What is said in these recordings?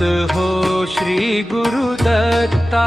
शांत हो श्री गुरुदत्ता,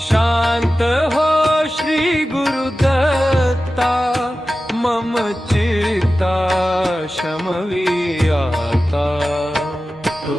शांत हो श्री गुरुदत्ता, मम चित्ता शमवी आता। तू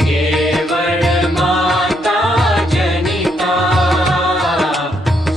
केवळ माता जनिता,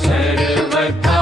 सर्वथा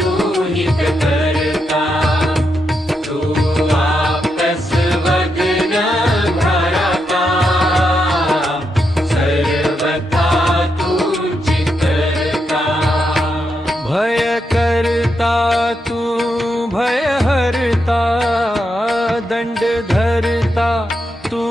तू हित करता, तू आपस वदन भरता, सर्वथा तू चितरता। भय करता तू भय हरता, दंड धरता तू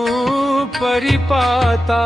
परिपाता,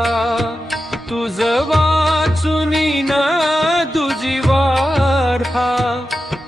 तुझ वाचुनी न तुझी वार्ता,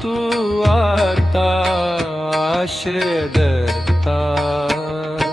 तू आता आश्रय दत्ता।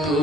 तू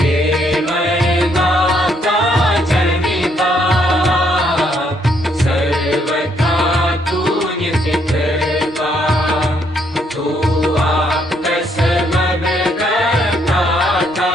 केवळ माता जनिता, सर्वथा तू नित्य करता, तू आपस मदन दाता,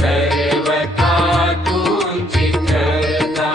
सर्वथा तू चितरता।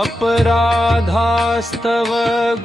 अपराधास्तव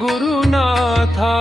गुरुनाथा,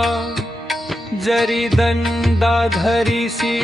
जरी दंडा धरिसी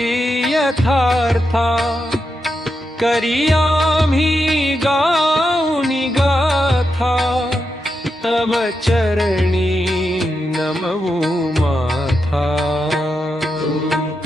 यथार्था, करी आम्ही गाऊनी गाथा, तव चरणी नमवू माथा। तू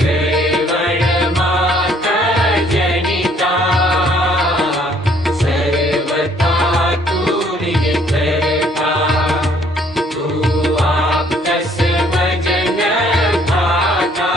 केवळ माता जनिता, सर्वथा तू नित्य करता, तू आपस वदन भरता,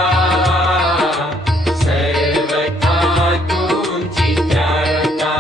सर्वथा तू चितरता।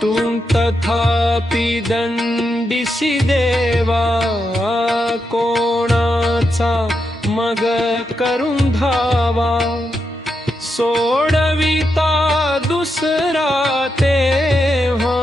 तू तथापि दंडिसी देवा, कोणाचा मग करून धावा, सोडविता दुसरा तेव्हा,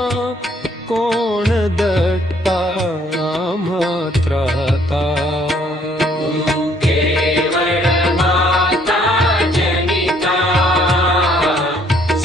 कोण दत्ता मात्रता। तू केवळ माता जनिता,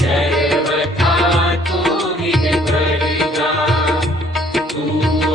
सर्वथा तू नित्य करता, तू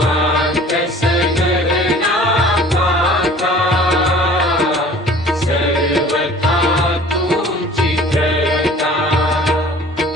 आपस गगना पाता, सर्वथा तू चितरता।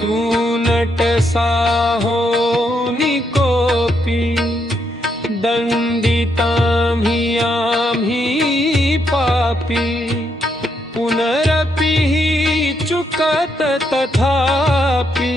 तू नटसा हो निकोपी, दंडिताम्ही आम्ही पापी, पुनरपि चुकत तथापि,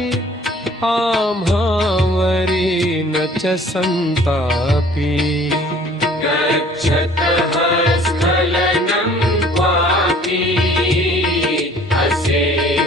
आम्हावरी न च संतापी। गच्छतः स्खलनं क्वापि, असे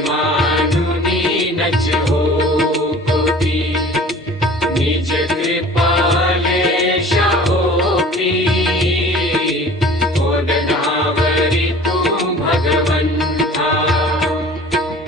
मानुनी न च होपि, निज कृपालेश होपि, ओदनावरी तू भगवंता।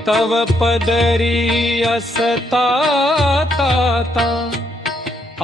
तव पदरी असता ताता,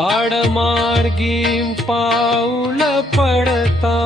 आडमार्गी पाऊल पडता,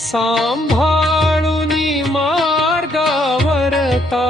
सांभाळुनी मार्गावरता,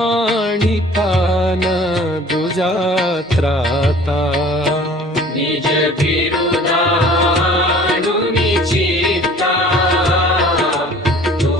आणिता न दुजा त्राता। निज विरुद्धानुनी चित्ता, तू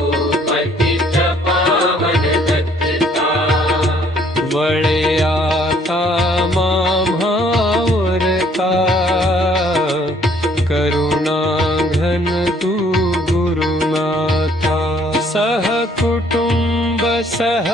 पतित पावन दत्ता, वळे आता माम्हावरता, करुणा घन तू गुरुनाथा। सह कुटुंब सह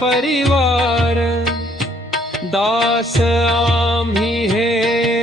परिवार, दास आम्ही हे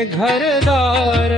घरदार,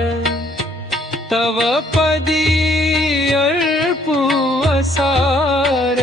तव पदी अर्पू असार,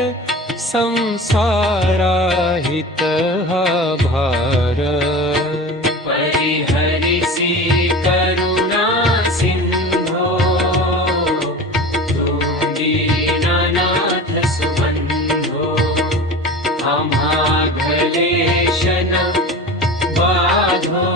संसाराहित हा भार। परिहरिसी करुणा सिंधो, तू दीननाथ सुबंधो, आम्हा घलेशन बाधो,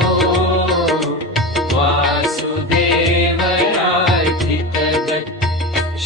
वासुदेव राधित दत्त।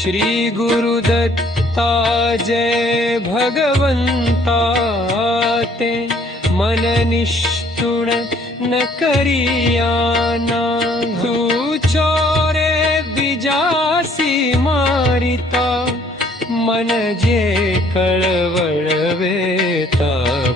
श्री गुरुदत्ता जय भगवंता। ते मन निष्ठुर न करियाना तू चोरे बिजासी मारिता मन जे कळवळवेता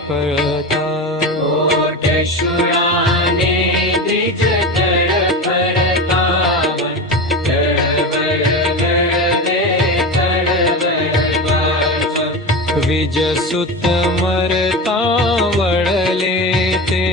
पळता ओठ शुळाने द्विज तळफळताव तळवळवे तळवळवाच विजसुत मरता वळले ते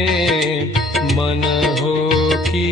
मन हो की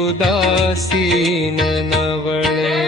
उदासीन नवळे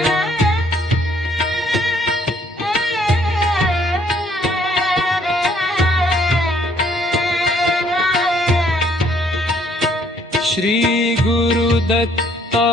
श्री गुरुदत्ता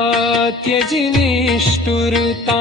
त्यजि निष्ठुरता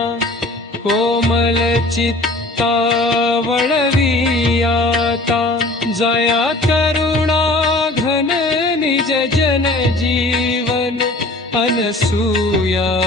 कोमल चित्ता वळवियाता जया करुणा घन निज जन जीवन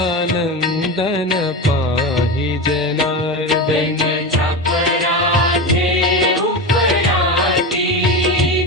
अनसूयानंदन पाहि जनार्दन छापराधे उपराती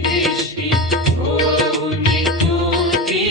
दृष्टी होऊनी तूती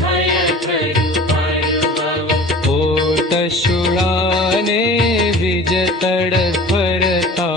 भय करू परभव ओट शुळाने विज तडफरता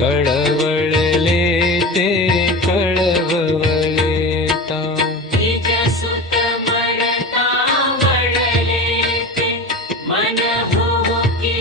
कळवळले ते कळवळेता निजसुत मरता वळले ते मन हो की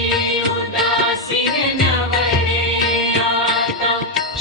उदासीन नवळे आता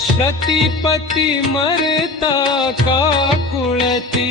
श्रतिपती मरता काकुळती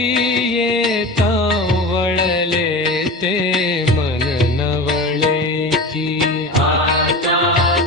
येता वळले ते मन नवळे की आता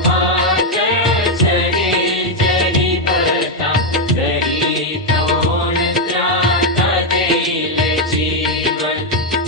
पातळ झरे जरी भरता तरी तोंड त्राता देईल जीवन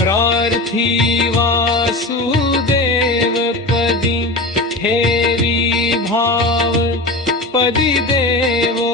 प्रार्थी वासुदेव पदी ठेवी भाव पदी देवो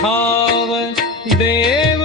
ठाव देव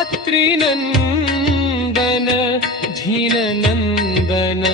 अत्रिनंदन धीननंदन